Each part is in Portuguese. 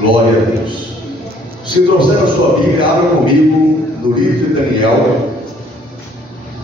Glória a Deus. Se trouxer a sua Bíblia, abra comigo no livro de Daniel,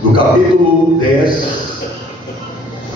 no capítulo 10,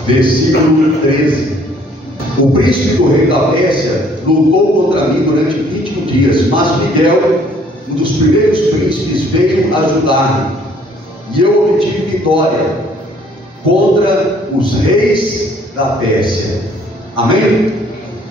versículo 13. O príncipe do rei da Pérsia lutou contra mim durante 21 dias, mas Miguel, um dos primeiros príncipes, veio ajudar-me, e eu obtive vitória contra os reis da Pérsia. Amém?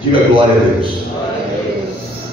Diga glória a Deus.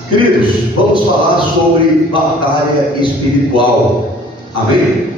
Queridos, vamos falar sobre batalha espiritual. Amém?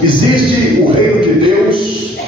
Existe o reino de Deus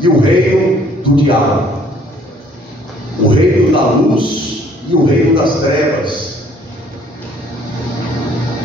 e o reino do diabo, o reino da luz e o reino das trevas.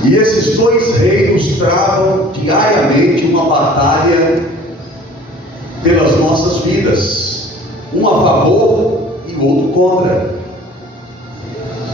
E esses dois reinos travam diariamente uma batalha pelas nossas vidas, um a favor e o outro contra.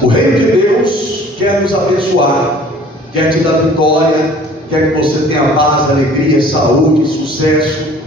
O reino de Deus quer nos abençoar, quer te dar vitória, quer que você tenha paz, alegria, saúde, sucesso.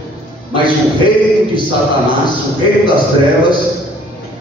Mas o reino de Satanás, o reino das trevas,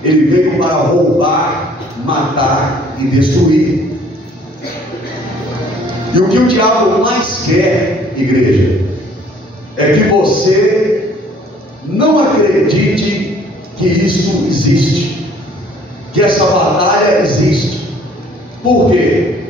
ele veio para roubar, matar e destruir. E o que o diabo mais quer, igreja, é que você não acredite que isso existe, que essa batalha existe. Por quê?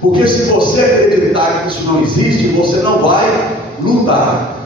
Porque se você acreditar que isso não existe, você não vai lutar.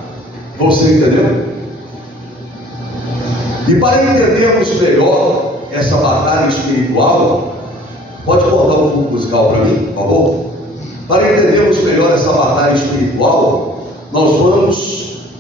Você entendeu? E para entendermos melhor essa batalha espiritual, pode botar um fundo musical para mim, por favor? Para entendermos melhor essa batalha espiritual, nós vamos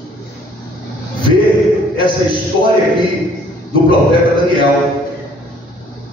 ver essa história aqui do profeta Daniel.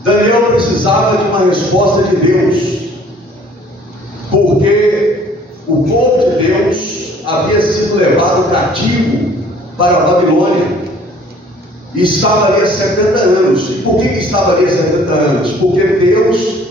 Daniel precisava de uma resposta de Deus, porque o povo de Deus havia sido levado cativo para a Babilônia e estava ali há 70 anos. E por que estava ali há 70 anos? Porque Deus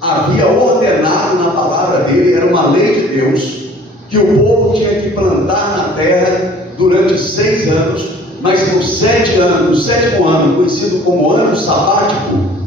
havia ordenado na palavra dele, era uma lei de Deus, que o povo tinha que plantar na terra durante 6 anos, mas no sétimo ano, conhecido como ano sabático,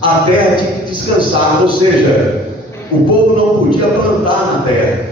a terra tinha que descansar, ou seja, o povo não podia plantar na terra.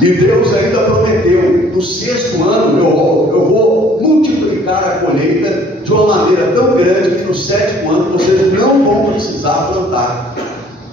E Deus ainda prometeu: no 6º ano eu vou multiplicar a colheita de uma maneira tão grande que no 7º ano vocês não vão precisar plantar,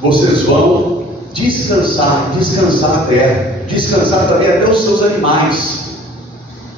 vocês vão descansar a terra, descansar também até os seus animais.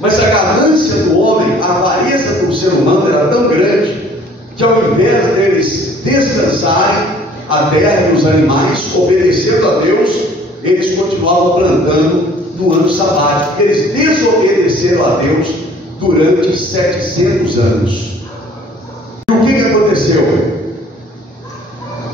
Mas a ganância do homem, a avareza do ser humano era tão grande, que ao invés deles descansarem a terra e os animais, obedecendo a Deus, eles continuavam plantando no ano sabático. Eles desobedeceram a Deus durante 700 anos. E o que aconteceu?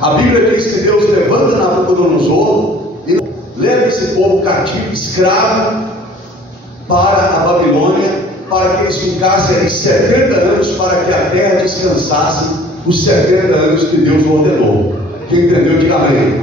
A Bíblia diz que Deus levanta Nabucodonosor e leva esse povo cativo, escravo, para a Babilônia, para que eles ficassem ali 70 anos, para que a terra descansasse os 70 anos que Deus ordenou. Quem entendeu, diga amém.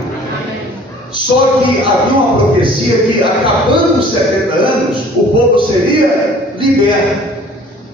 Só que havia uma profecia que, acabando os 70 anos, o povo seria liberto.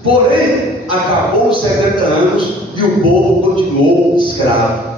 Porém, acabou os 70 anos e o povo continuou escravo.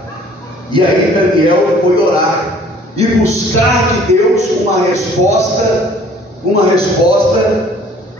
E aí Daniel foi orar e buscar de Deus uma resposta,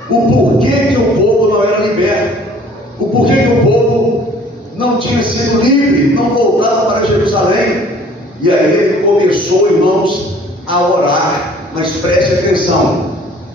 o porquê que o povo não era liberto, o porquê que o povo não tinha sido livre, não voltava para Jerusalém. E aí ele começou, irmãos, a orar. Mas preste atenção,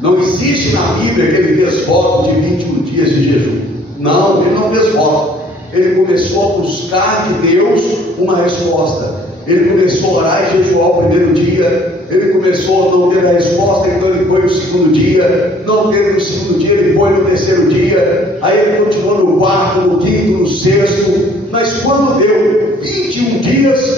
não existe na Bíblia que ele fez voto de 21 dias de jejum. Não, ele não fez voto. Ele começou a buscar de Deus uma resposta. Ele começou a orar e jejuar o primeiro dia. Ele começou a não ter a resposta, então ele foi no segundo dia. Não teve no segundo dia, ele foi no terceiro dia. Aí ele continuou no 4º, no 5º, no 6º. Mas quando deu 21 dias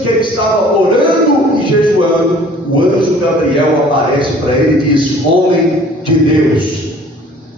que ele estava orando e jejuando, o anjo Gabriel aparece para ele e diz: homem de Deus,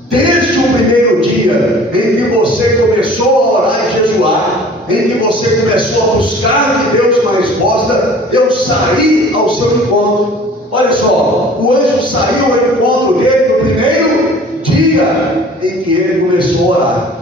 desde o primeiro dia em que você começou a orar e jejuar, em que você começou a buscar de Deus uma resposta, eu saí ao seu encontro. Olha só, o anjo saiu ao encontro dele no primeiro dia em que ele começou a orar.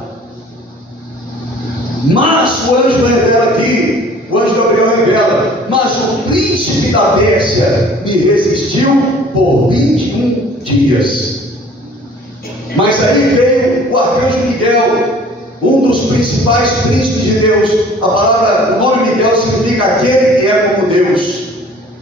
Mas o anjo revela aqui, o anjo Gabriel revela: mas o príncipe da Pérsia me resistiu por 21 dias. Mas aí veio o arcanjo Miguel, um dos principais príncipes de Deus. O nome Miguel significa aquele que é como Deus.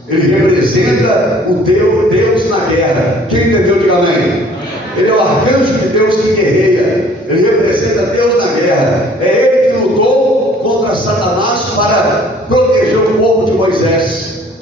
Ele representa o Deus na guerra. Quem entendeu, diga amém. Ele é o arcanjo de Deus que guerreia. Ele representa Deus na guerra. É ele que lutou contra Satanás para proteger o povo de Moisés.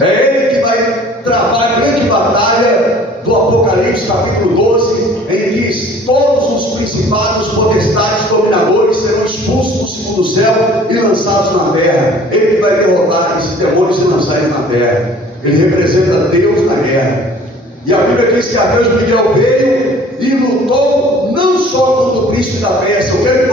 É ele que vai travar a grande batalha do Apocalipse, capítulo 12, em que todos os principados, potestades, dominadores serão expulsos do segundo céu e lançados na terra. Ele que vai derrotar esses demônios e lançar eles na terra. Ele representa Deus na guerra. E a Bíblia diz que arcanjo Miguel veio e lutou não só contra o príncipe da Pérsia. Eu quero que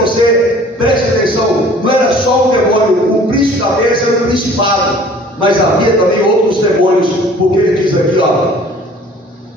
você preste atenção: não era só um demônio, o príncipe da Pérsia era um principado, mas havia também outros demônios, porque ele diz aqui,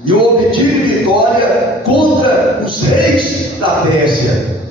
e eu obtive vitória contra os reis da Pérsia.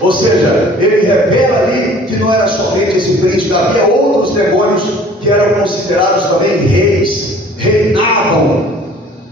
Ou seja, ele revela ali que não era somente esse príncipe, havia outros demônios que eram considerados também reis, reinavam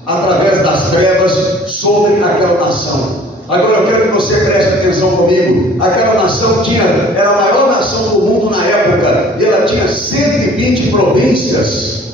através das trevas sobre aquela nação. Agora eu quero que você preste atenção comigo. Aquela nação era a maior nação do mundo na época, e ela tinha 120 províncias.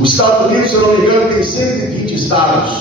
Os Estados Unidos, se eu não me engano, tem 120 estados.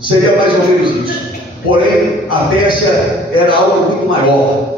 Seria mais ou menos isso. Porém, a Pérsia era algo muito maior.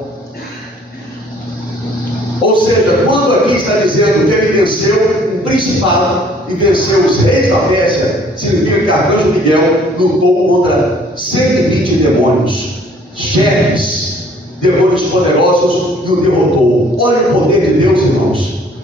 Ou seja, quando aqui está dizendo que ele venceu um principado e venceu os reis da Pérsia, significa que arcanjo Miguel lutou contra 120 demônios, chefes, demônios poderosos, e o derrotou. Olha o poder de Deus, irmãos.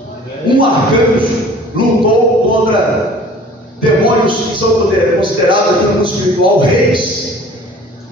Um arcanjo lutou contra demônios que são considerados aqui no mundo espiritual reis,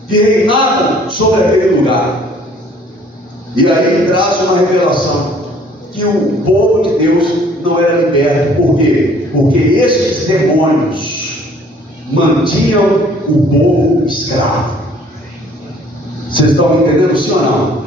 que reinavam sobre aquele lugar. E aí ele traz uma revelação que o povo de Deus não era liberto. Por quê? Porque esses demônios mantinham o povo escravo. Vocês estão me entendendo, sim ou não?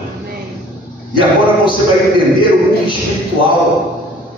E agora você vai entender o mundo espiritual.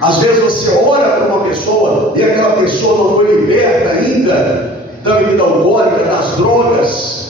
Às vezes você ora para uma pessoa e aquela pessoa não foi liberta ainda da bebida alcoólica, das drogas.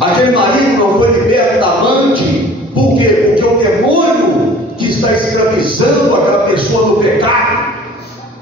Aquele marido não foi liberto da amante. Por quê? Porque o demônio que está escravizando aquela pessoa no pecado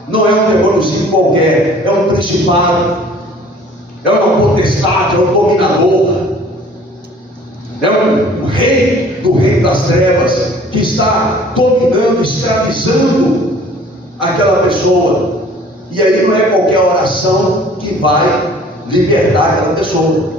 não é um demôniozinho qualquer, é um principado, é uma potestade, é um dominador, é um rei do reino das trevas, que está dominando, escravizando aquela pessoa. E aí não é qualquer oração que vai libertar aquela pessoa.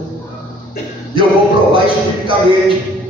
E eu vou provar isso biblicamente.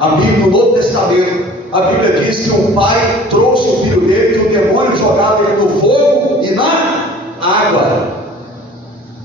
A Bíblia, no Novo Testamento, a Bíblia diz que o pai trouxe o filho dele, que o demônio jogava ele no fogo e na água,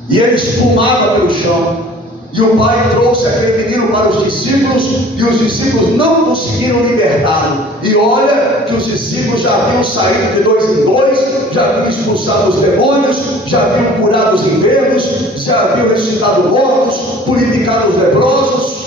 e ele espumava pelo chão. E o pai trouxe aquele menino para os discípulos, e os discípulos não conseguiram libertá-lo. E olha que os discípulos já haviam saído de 2 em 2, já haviam expulsado os demônios, já haviam curado os enfermos, já haviam ressuscitado mortos, purificado os leprosos.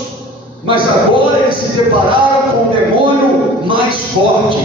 Mas agora eles se depararam com um demônio mais forte,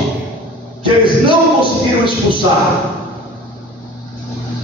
que eles não conseguiram expulsar.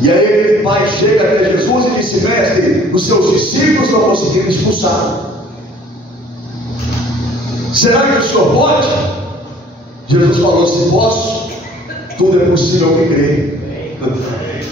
E aí aquele pai chega até Jesus e disse: mestre, os seus discípulos não conseguiram expulsar. Será que o senhor pode? Jesus falou: se posso, tudo é possível ao que crer.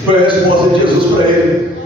Foi a resposta de Jesus para ele.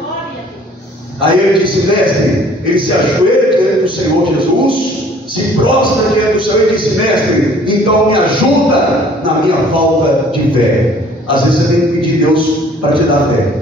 Aí ele disse: mestre, ele se ajoelha diante do Senhor Jesus, se prostra diante do Senhor e disse: mestre, então me ajuda na minha falta de fé. Às vezes você tem que pedir a Deus para te dar fé.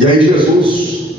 E aí Jesus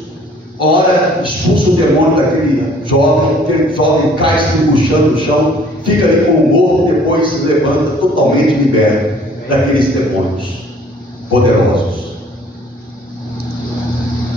ora, expulsa o demônio daquele jovem, aquele jovem cai se embuchando no chão, fica ali com o morto, depois se levanta totalmente liberto daqueles demônios poderosos.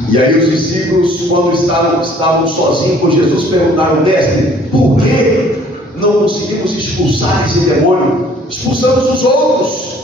E aí os discípulos, quando estavam sozinhos com Jesus, perguntaram: mestre, por que não conseguimos expulsar esse demônio? Expulsamos os outros,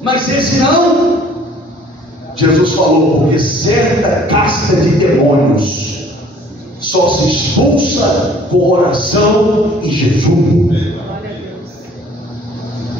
mas esse não. Jesus falou, porque certa casta de demônios só se expulsa com oração e jejum.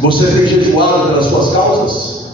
Você tem jejuado pelas suas causas?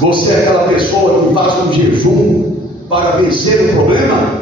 Você é aquela pessoa que faz um jejum para vencer o problema?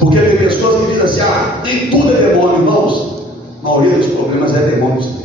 Porque tem pessoas que dizem assim, nem tudo é demônio. Irmãos, a maioria dos problemas é demônio mesmo.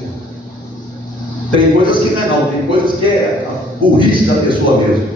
Tem coisas que não é não, tem coisas que é a burrice da pessoa mesmo,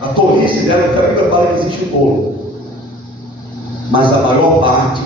a tolice dela, que a Bíblia fala que existe um bolo. Mas a maior parte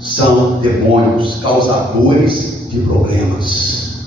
são demônios, causadores de problemas.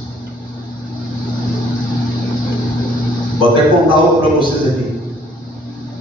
Vou até contar algo para vocês aqui.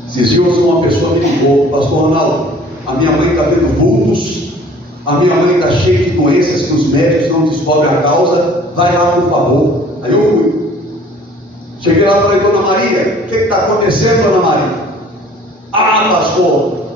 Esses dias uma pessoa me ligou, pastor Ronaldo, a minha mãe está tendo vultos, a minha mãe está cheia de doenças que os médicos não descobrem a causa, vai lá por favor. Aí eu fui. Cheguei lá e falei, dona Maria, o que está acontecendo, dona Maria? Ah, pastor,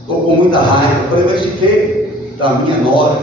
estou com muita raiva. Eu falei, mas de quê? Da minha nora.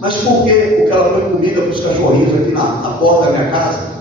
Mas por quê? Porque ela põe comida para os cachorrinhos aqui na porta da minha casa.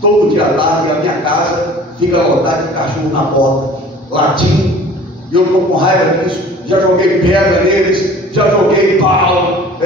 Todo dia à tarde a minha casa fica lotada de cachorro na porta, latindo, e eu estou com raiva disso. Já joguei pedra neles, já joguei pau,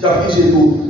já fiz de tudo.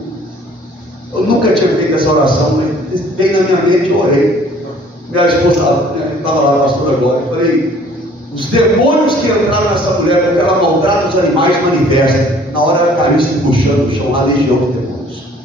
Eu nunca tinha feito essa oração, mas veio na minha mente e orei. Minha esposa estava lá, a pastora agora, eu falei, os demônios que entraram nessa mulher, porque ela maltrata os animais, manifestam. Na hora ela caiu se puxando no chão, a legião de demônios.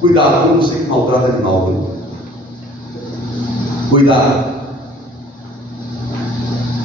Cuidado, não sei que maltrata animal, né? Cuidado.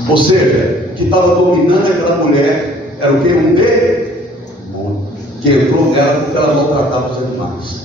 Ou seja, que estava dominando aquela mulher era o que? Um demônio que entrou nela porque ela maltratava os animais.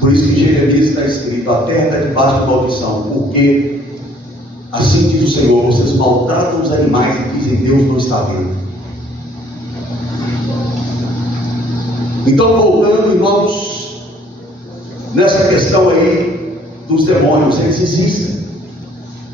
Por isso que em Jeremias está escrito, a terra está debaixo de maldição, porque assim diz o Senhor, vocês maltratam os animais e dizem, Deus não está vendo. Então, voltando, irmãos, nessa questão aí dos demônios, eles existem,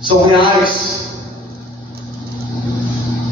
são reais,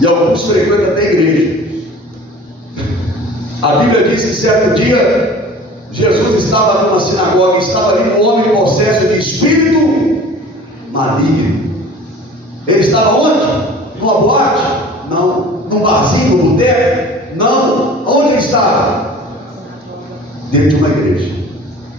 e alguns frequentam até a igreja. A Bíblia diz que certo dia Jesus estava numa sinagoga, estava ali um homem possesso de espírito maligno. Ele estava onde? Numa boate? Não. Num barzinho, num boteco? Não. Onde ele estava? Dentro de uma igreja,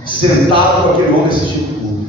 sentado com aquele homem assistindo tudo.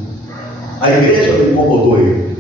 A igreja não incomodou ele.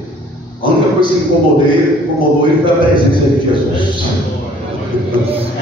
A única coisa que incomodou ele foi a presença de Jesus.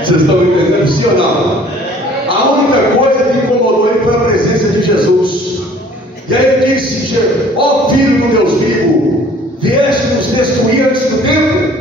Vocês estão entendendo? Sim ou não? A única coisa que incomodou ele foi a presença de Jesus. E aí ele disse, ó Filho do Deus vivo, vieste nos destruir antes do tempo?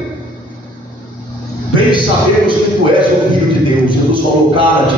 Bem sabemos que tu és o Filho de Deus. Jesus falou, cala-te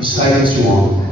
e sai desse homem.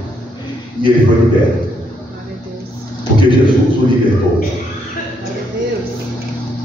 E ele foi liberto. Porque Jesus o libertou.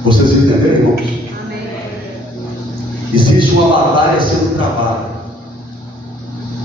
Vocês entenderam, irmãos? Existe uma batalha sendo travada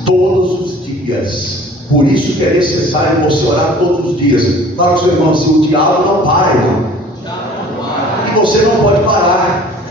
todos os dias. Por isso que é necessário você orar todos os dias. Fala com o seu irmão, se o diabo não para, irmão, e você não pode parar.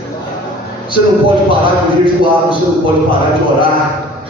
Você não pode parar de jejuar, você não pode parar de orar,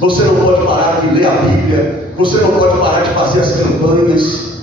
você não pode parar de ler a Bíblia, você não pode parar de fazer as campanhas.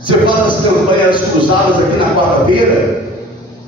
Você faz as campanhas cruzadas aqui na quarta-feira,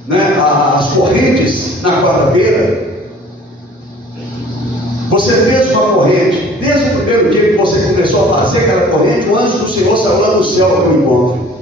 né? As correntes na quarta-feira. Você fez uma corrente, desde o primeiro dia que você começou a fazer aquela corrente, o anjo do Senhor saiu lá do céu para o encontro.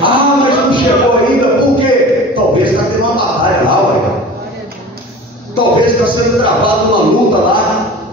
Ah, mas não chegou ainda, por quê? Talvez está tendo uma batalha lá, ué. Talvez está sendo travada uma luta lá.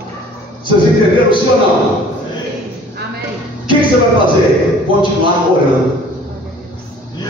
Vocês entenderam, sim ou não? O que você vai fazer? Continuar orando.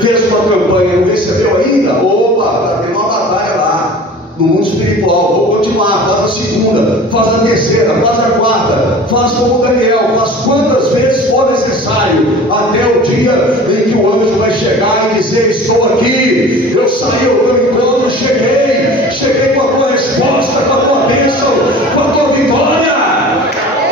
Fez uma campanha, não recebeu ainda? Opa, está tendo uma batalha lá no mundo espiritual. Vou continuar, faz a segunda, faz a terceira, faz a quarta, faz como Daniel, faz quantas vezes for necessário, até o dia em que o anjo vai chegar e dizer, estou aqui, eu saí ao teu encontro, cheguei com a tua resposta, com a tua bênção, com a tua vitória.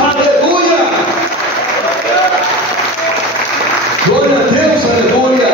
Aleluia! Glória a Deus, aleluia!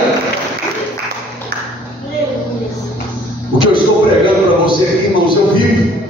O que eu estou pregando para você aqui, irmãos, eu vivo.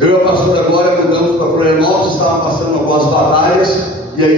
Eu e a pastora Glória mudamos para Florianópolis, estava passando algumas batalhas, e aí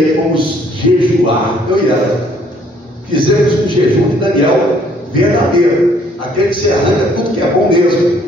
fizemos um jejum de Daniel verdadeiro, aquele que você arranca tudo que é bom mesmo.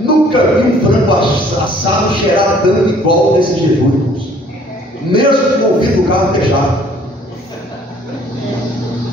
Nunca vi um frango assado cheirar tanto igual nesse jejum, irmãos. Mesmo com o ouvido do carro fechado.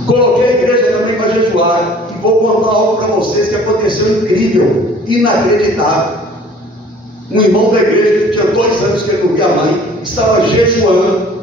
Coloquei a igreja também para jejuar. E vou contar algo para vocês que aconteceu incrível, inacreditável. Um irmão da igreja, que tinha 2 anos que ele não via a mãe, estava jejuando.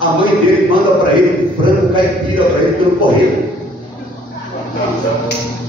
A mãe dele manda para ele um frango caipira para ele pelo correio.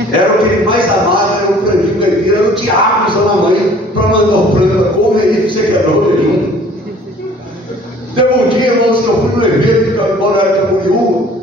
Era o que ele mais amava, era o franguinho caipira. Era o diabo usando a mãe para mandar o frango. Come aí, você quebrou o jejum. Teve um dia, irmãos, que eu fui no evento, quando eu era Camboriú.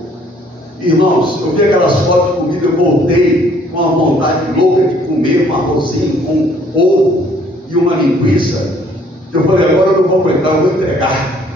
Irmãos, eu vi aquelas fotos de comida, eu voltei com uma vontade louca de comer um arrozinho com ovo e uma linguiça. Eu falei, agora eu não vou aguentar, eu vou entregar.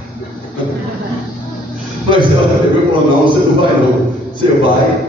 Mas ela pegou e falou, não, você não vai não, você vai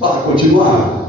para continuar.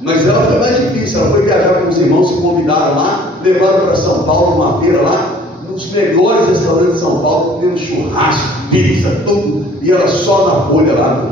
Mas ela foi mais difícil, ela foi viajar com os irmãos, se convidaram lá, levaram para São Paulo, numa feira lá, nos melhores restaurantes de São Paulo, comendo churrasco, pizza, tudo, e ela só na folha lá,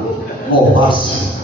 no alface.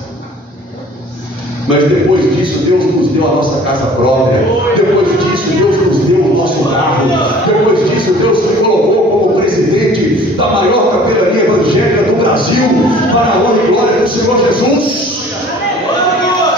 Mas depois disso, Deus nos deu a nossa casa própria. Depois disso, Deus nos deu o nosso carro. Depois disso, Deus nos colocou como presidente da maior capelania evangélica do Brasil, para a honra e glória do Senhor Jesus.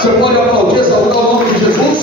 Você pode aplaudir, exaltar o nome de Jesus?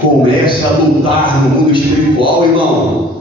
Comece a lutar no mundo espiritual, irmão.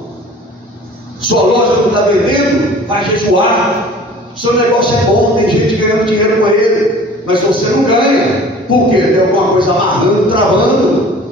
Sua loja não está vendendo, vai jejuar. Seu negócio é bom, tem gente ganhando dinheiro com ele, mas você não ganha. Por quê? Tem alguma coisa amarrando, travando.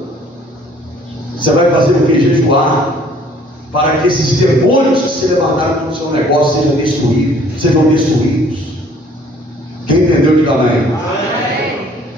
Você vai fazer o que? Jejuar, para que esses demônios que se levantaram no seu negócio sejam destruídos. Quem entendeu, diga amém.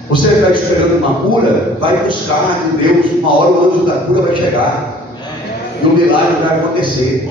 Você está esperando uma cura? Vai buscar de Deus. Uma hora o anjo da cura vai chegar e o milagre vai acontecer.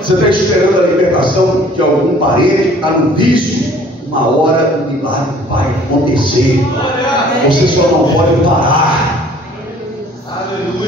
Você está esperando a libertação de algum parente que está no vício? Uma hora o milagre vai acontecer. Você só não pode parar.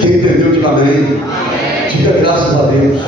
Quem entendeu, diga amém. Diga graças a Deus.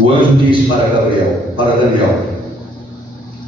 O anjo disse para Daniel: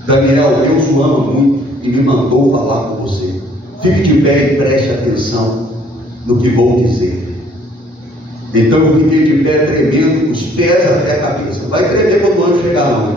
Daniel, Deus o ama muito e me mandou falar com você. Fique de pé e preste atenção no que vou dizer. Então eu fiquei de pé tremendo, os pés até a cabeça. Vai tremer quando o anjo chegar, não.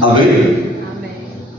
Amém? Amém?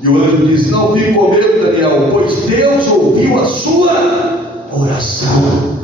E o anjo disse: não fique com medo, Daniel, pois Deus ouviu a sua oração.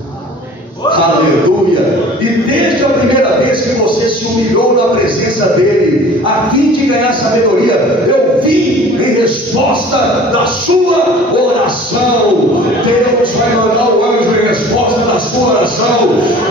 Aleluia! E desde a primeira vez que você se humilhou na presença dele, a fim de ganhar sabedoria, eu vim em resposta da sua oração. Deus vai mandar o anjo em resposta da sua oração.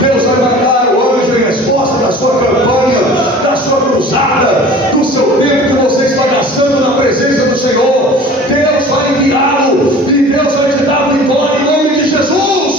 Deus vai mandar o anjo em resposta da sua campanha, da sua cruzada, do seu tempo que você está gastando na presença do Senhor. Deus vai enviá-lo e Deus vai te dar vitória em nome de Jesus.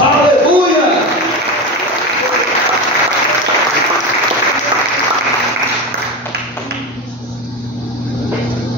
Aleluia!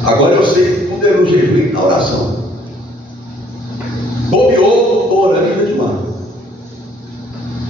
Agora eu sei que tudo é no jejum e na oração. Bobeou, estou orando e jejuando.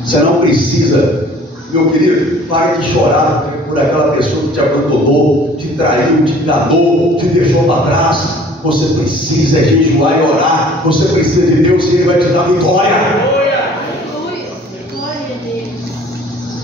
Você não precisa, meu querido, pare de chorar por aquela pessoa que te abandonou, te traiu, te enganou, te deixou para trás. Você precisa jejuar e orar. Você precisa de Deus e Ele vai te dar vitória.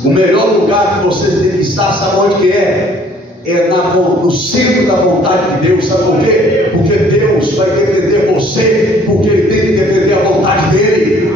O melhor lugar que você tem que estar, sabe onde que é? É no centro da vontade de Deus. Sabe por quê? Porque Deus vai defender você, porque Ele tem que defender a vontade dEle.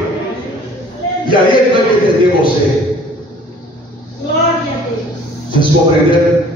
E aí Ele vai defender você. Glória a Deus. Vocês compreenderam?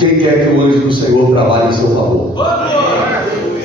Quem quer que o anjo do Senhor trabalhe em seu favor?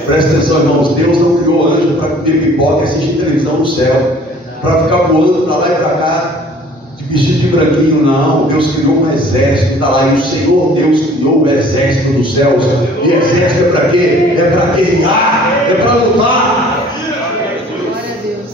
Presta atenção, irmãos. Deus não criou anjo para comer pipoca e assistir televisão no céu, para ficar voando para lá e para cá, de vestido de branquinho. Não, Deus criou um exército, está lá, e o Senhor Deus criou o exército dos céus. E exército é para quê? É para guerrear, é para lutar. Glória a Deus.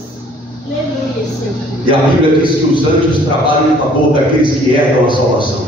Aleluia, Senhor. E a Bíblia diz que os anjos trabalham em favor daqueles que herdam a salvação.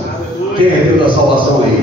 Quem herdou a salvação aí?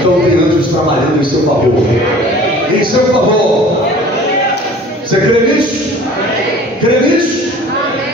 Então tem anjos trabalhando em seu favor. Em seu favor. Você crê nisso? Crê nisso?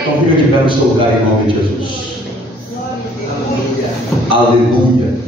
Então fica de pé no seu lugar em nome de Jesus. Aleluia.